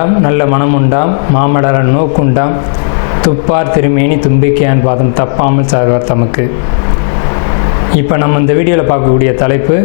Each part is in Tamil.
வேண்டாம் நல்ல மனம் உண்டாம் மாமலர நோக்குண்டாம் துப்பார் திருமேனி தும்பிக்கையான் பாதம் தப்பாமல் சார்வார் தமக்கு. இப்போ நம்ம இந்த வீடியோவில் பார்க்கக்கூடிய தலைப்பு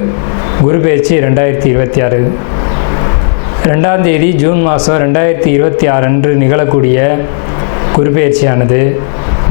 குரு பெயர்ச்சி 2026. 2ஆம் தேதி ஜூன் மாதம் 2026 அன்று நிகழக்கூடிய குரு பெயர்ச்சியானது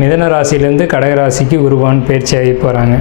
மிதுன ராசியிலேருந்து கடகராசிக்கு குருபவன் பெயர்ச்சியாகி போகிறாங்க.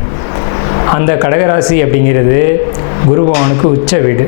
அந்த கடகராசி அப்படிங்கிறது குருபவனுக்கு உச்ச வீடு.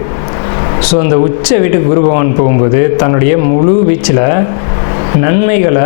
ஸோ அந்த உச்ச வீட்டுக்கு குருபவன் போகும்போது தன்னுடைய முழு வீச்சில் நன்மைகளை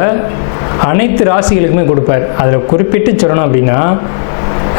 அனைத்து ராசிகளுக்குமே கொடுப்பார். அதில் குறிப்பிட்டு சொல்லணும் அப்படின்னா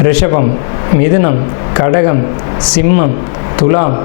ரிஷபம், மிதுனம், கடகம், சிம்மம், துலாம்,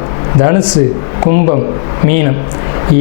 தனுசு, கும்பம், மீனம்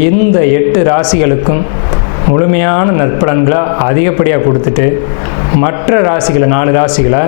இந்த 8 ராசிகளுக்கும் முழுமையான நற்பலன்களை அதிகப்படியாக கொடுத்துட்டு மற்ற ராசிகளை 4 ராசிகளை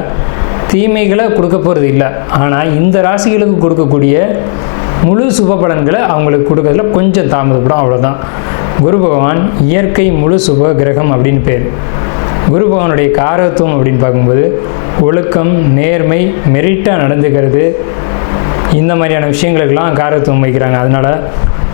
தீமைகளை கொடுக்க போகிறது இல்லை. ஆனால் இந்த ராசிகளுக்கு கொடுக்கக்கூடிய முழு சுப பலன்களை அவங்களுக்கு கொடுக்கறதுல கொஞ்சம் தாமதப்படும், அவ்வளோதான். குரு பகவான் இயற்கை முழு சுப கிரகம் அப்படின்னு பேர். குரு பகவானுடைய காரகத்துவம் அப்படின்னு பார்க்கும்போது ஒழுக்கம், நேர்மை, மெரிட்டாக நடந்துக்கிறது, இந்த மாதிரியான விஷயங்களுக்கெல்லாம் காரகத்துவம் வைக்கிறாங்க. அதனால்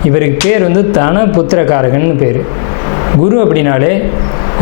இவருக்கு பேர் தன புத்திரக்காரகன்னு பேர். குரு அப்படின்னாலே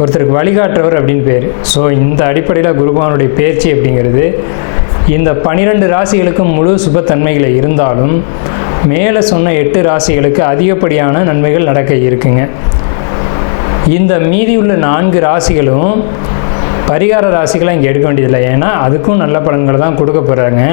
ஒருத்தருக்கு வழிகாட்டுறவர் அப்படின்னு பேர். ஸோ இந்த அடிப்படையில் குருபகவானுடைய பெயர்ச்சி அப்படிங்கிறது இந்த 12 ராசிகளுக்கும் முழு சுபத்தன்மைகளை இருந்தாலும் மேலே சொன்ன 8 ராசிகளுக்கு அதிகப்படியான நன்மைகள் நடக்க இருக்குங்க. இந்த மீதி உள்ள 4 ராசிகளும் பரிகார ராசிகளை இங்கே எடுக்க வேண்டியதில்லை, ஏன்னா அதுக்கும் நல்ல பலன்களை தான் கொடுக்க போகிறாங்க.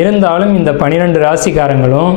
இருந்தாலும் இந்த 12 ராசிக்காரங்களும்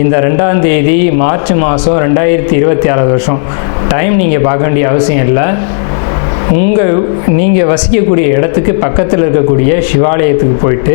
இந்த 2ஆம் தேதி மார்ச் மாதம் 2026 வருஷம் டைம் நீங்கள் பார்க்க வேண்டிய அவசியம் இல்லை. நீங்கள் வசிக்கக்கூடிய இடத்துக்கு பக்கத்தில் இருக்கக்கூடிய சிவாலயத்துக்கு போயிட்டு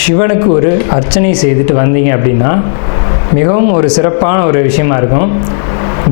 சிவனுக்கு ஒரு அர்ச்சனை செய்துட்டு வந்தீங்க அப்படின்னா மிகவும் ஒரு சிறப்பான ஒரு விஷயமா இருக்கும்.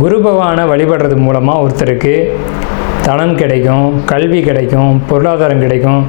குரு பகவானை வழிபடுறது மூலமாக ஒருத்தருக்கு தனம் கிடைக்கும், கல்வி கிடைக்கும், பொருளாதாரம் கிடைக்கும்,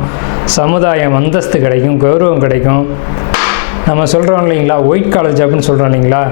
சமுதாயம் அந்தஸ்து கிடைக்கும், கௌரவம் கிடைக்கும். நம்ம சொல்கிறோம் இல்லைங்களா, ஒயிட் காலர் ஜாப்னு சொல்கிறோம் இல்லைங்களா,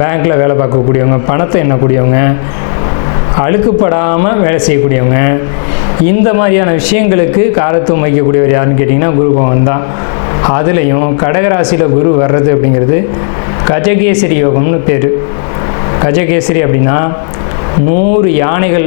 பேங்க்கில் வேலை பார்க்கக்கூடியவங்க, பணத்தை எண்ணக்கூடியவங்க, அழுக்குப்படாமல் வேலை செய்யக்கூடியவங்க, இந்த மாதிரியான விஷயங்களுக்கு காரத்துவம் வைக்கக்கூடியவர் யாருன்னு கேட்டிங்கன்னா குரு பகவான் தான். அதுலேயும் கடகராசியில் குரு வர்றது அப்படிங்கிறது கஜகேசரி யோகம்னு பேர். கஜகேசரி அப்படின்னா 100 யானைகள்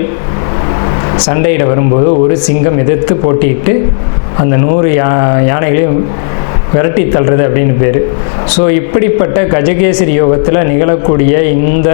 சண்டையிட வரும்போது ஒரு சிங்கம் எதிர்த்து போட்டிட்டு அந்த 100 யானைகளையும் விரட்டி தள்ளுறது அப்படின்னு பேர். ஸோ இப்படிப்பட்ட கஜகேசரி யோகத்தில் நிகழக்கூடிய இந்த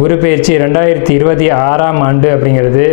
குரு பெயர்ச்சி 2026ஆம் ஆண்டு அப்படிங்கிறது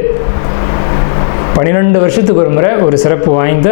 12 வருஷத்துக்கு ஒரு முறை ஒரு சிறப்பு வாய்ந்த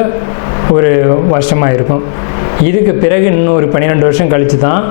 ஒரு வருஷமாக இருக்கும். இதுக்கு பிறகு இன்னொரு 12 வருஷம் கழித்து தான்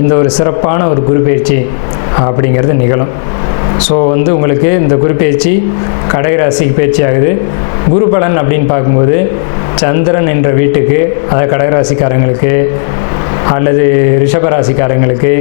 இந்த ஒரு சிறப்பான ஒரு குரு பெயர்ச்சி அப்படிங்கிறது நிகழும். ஸோ உங்களுக்கு இந்த குரு பெயர்ச்சி கடகராசிக்கு பயிற்சி ஆகுது. குரு பலன் அப்படின்னு பார்க்கும்போது சந்திரன் என்ற வீட்டுக்கு, அதாவது கடகராசிக்காரங்களுக்கு அல்லது ரிஷபராசிக்காரங்களுக்கு,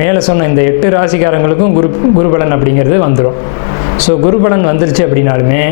மேலே சொன்ன இந்த 8 ராசிக்காரங்களுக்கும் குரு பலன் அப்படிங்கிறது வந்துடும். ஸோ குரு பலன் வந்துருச்சு அப்படின்னாலுமே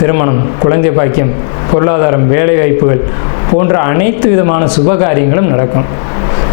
திருமணம், குழந்தை பாக்கியம், பொருளாதாரம், வேலைவாய்ப்புகள் போன்ற அனைத்து விதமான சுபகாரியங்களும் நடக்கும்.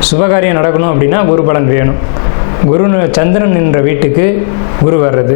சுபகாரியம் நடக்கணும் அப்படின்னா குரு பலன் வேணும். சந்திரன் என்ற வீட்டுக்கு குரு வர்றது,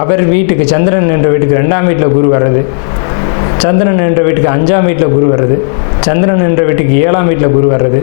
அவர் வீட்டுக்கு சந்திரன் என்ற வீட்டுக்கு 2ஆம் வீட்டில் குரு வர்றது, சந்திரன் என்ற வீட்டுக்கு 5ஆம் வீட்டில் குரு வர்றது, சந்திரன் என்ற வீட்டுக்கு 7ஆம் வீட்டில் குரு வர்றது.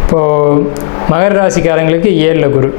இப்போது மகர ராசிக்காரங்களுக்கு 7ல் குரு,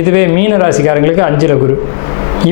இதுவே மீன ராசிக்காரங்களுக்கு 5ல் குரு,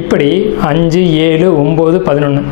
இப்படி 5, 7, 9, 11.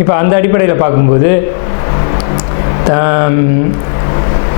இப்போ அந்த அடிப்படையில் பார்க்கும்போது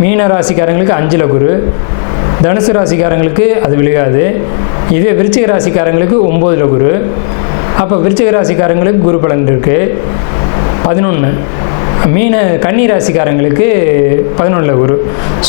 மீன ராசிக்காரங்களுக்கு 5ல் குரு, தனுசு ராசிக்காரங்களுக்கு அது விழுகாது. இதுவே விருச்சிக ராசிக்காரங்களுக்கு 9ல் குரு. அப்போ விருச்சிக ராசிக்காரங்களுக்கு குரு பலன் இருக்குது 11. கன்னி ராசிக்காரங்களுக்கு 11ல் குரு.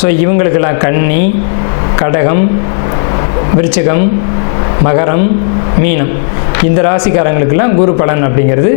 ஸோ இவங்களுக்கெல்லாம் கன்னி, கடகம், விருச்சிகம், மகரம், மீனம் இந்த ராசிக்காரங்களுக்கெல்லாம் குரு பலன் அப்படிங்கிறது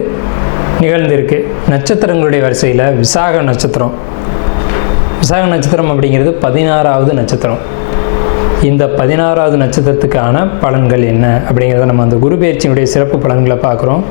நிகழ்ந்திருக்கு. நட்சத்திரங்களுடைய வரிசையில் விசாக நட்சத்திரம். விசாக நட்சத்திரம் அப்படிங்கிறது 16வது நட்சத்திரம். இந்த 16வது நட்சத்திரத்துக்கான பலன்கள் என்ன அப்படிங்கிறத நம்ம அந்த குரு பெயர்ச்சியினுடைய சிறப்பு பலன்களை பார்க்குறோம்.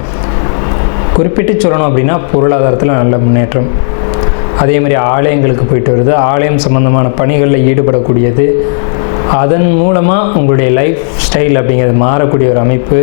குறிப்பிட்டு சொல்லணும் அப்படின்னா பொருளாதாரத்தில் நல்ல முன்னேற்றம், அதே மாதிரி ஆலயங்களுக்கு போயிட்டு வருது, ஆலயம் சம்பந்தமான பணிகளில் ஈடுபடக்கூடியது, அதன் மூலமாக உங்களுடைய லைஃப் ஸ்டைல் அப்படிங்கிறது மாறக்கூடிய ஒரு அமைப்பு,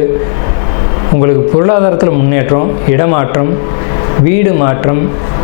உங்களுக்கு பொருளாதாரத்தில் முன்னேற்றம், இடமாற்றம், வீடு மாற்றம்,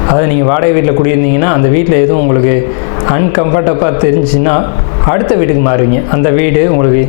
அதாவது நீங்கள் வாடகை வீட்டில் குடியிருந்தீங்கன்னா அந்த வீட்டில் எதுவும் உங்களுக்கு அன்கம்ஃபர்டபுளாக தெரிஞ்சுன்னா அடுத்த வீட்டுக்கு மாறுவீங்க. அந்த வீடு உங்களுக்கு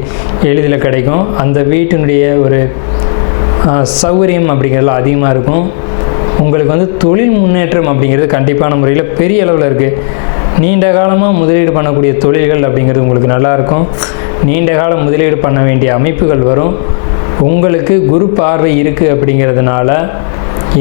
எளிதில் கிடைக்கும். அந்த வீட்டினுடைய ஒரு சௌகரியம் அப்படிங்கிறதுல அதிகமாக இருக்கும். உங்களுக்கு வந்து தொழில் முன்னேற்றம் அப்படிங்கிறது கண்டிப்பான முறையில் பெரிய அளவில் இருக்குது. நீண்ட காலமாக முதலீடு பண்ணக்கூடிய தொழில்கள் அப்படிங்கிறது உங்களுக்கு நல்லாயிருக்கும். நீண்ட காலம் முதலீடு பண்ண வேண்டிய அமைப்புகள் வரும். உங்களுக்கு குரு பார்வை இருக்குது அப்படிங்கிறதுனால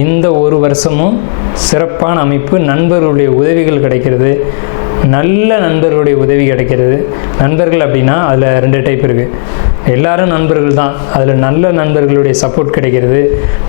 இந்த ஒரு வருஷமும் சிறப்பான அமைப்பு. நண்பர்களுடைய உதவிகள் கிடைக்கிறது, நல்ல நண்பர்களுடைய உதவி கிடைக்கிறது. நண்பர்கள் அப்படின்னா அதில் 2 டைப் இருக்குது. எல்லாரும் நண்பர்கள் தான், அதில் நல்ல நண்பர்களுடைய சப்போர்ட் கிடைக்கிறது.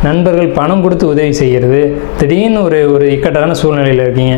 நண்பர்கள் பணம் கொடுத்து உதவி செய்கிறது. திடீர்னு ஒரு இக்கட்டான சூழ்நிலையில் இருக்கீங்க,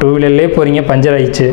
2 வீலர்லேயே போகிறீங்க, பஞ்சர் ஆயிடுச்சு.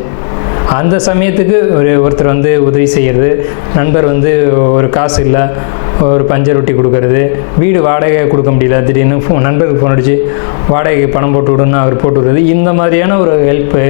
அந்த சமயத்துக்கு ஒருத்தர் வந்து உதவி செய்கிறது. நண்பர் வந்து ஒரு காசு இல்லை, ஒரு பஞ்சர் ஒட்டி கொடுக்கறது. வீடு வாடகை கொடுக்க முடியல, திடீர்னு நண்பருக்கு ஃபோன் அடித்து வாடகைக்கு பணம் போட்டு விடுன்னு அவர் போட்டு விடுறது. இந்த மாதிரியான ஒரு ஹெல்ப்பு,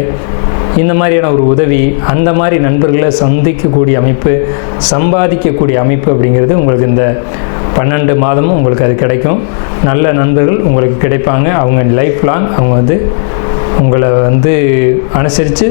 இந்த மாதிரியான ஒரு உதவி, அந்த மாதிரி நண்பர்களை சந்திக்கக்கூடிய அமைப்பு, சம்பாதிக்கக்கூடிய அமைப்பு அப்படிங்கிறது உங்களுக்கு இந்த 12 மாதமும் உங்களுக்கு அது கிடைக்கும். நல்ல நண்பர்கள் உங்களுக்கு கிடைப்பாங்க. அவங்க லைஃப் லாங் அவங்க வந்து உங்களை வந்து அனுசரித்து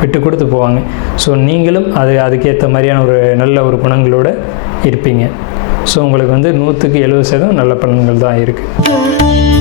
விட்டு கொடுத்து போவாங்க. ஸோ நீங்களும் அதுக்கேற்ற மாதிரியான ஒரு நல்ல ஒரு குணங்களோடு இருப்பீங்க. ஸோ உங்களுக்கு வந்து 100% நல்ல பலன்கள் தான் இருக்குது.